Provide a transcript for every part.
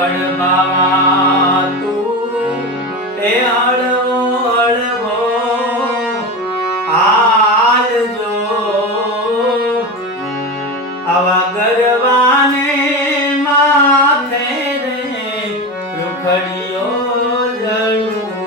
હળવા તું એ હળવો હળવો હાલજો આવા ગરવાને માથે રે રૂખડીઓ જળું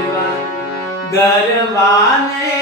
એવા ગરવાને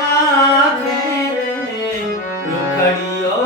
માથે રે રૂખડીઓ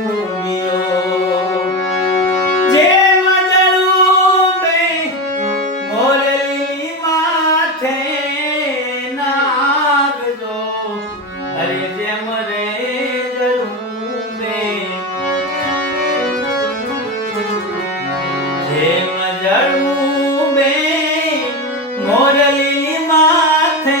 મોરલી માથે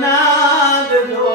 નાગજો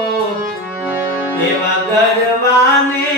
એવા ગરવાને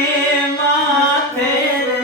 માથે રે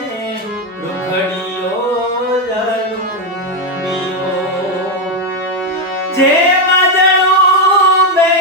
રૂખડીઓ જળુંબીઓ જે મજળું બે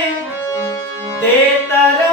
તે તર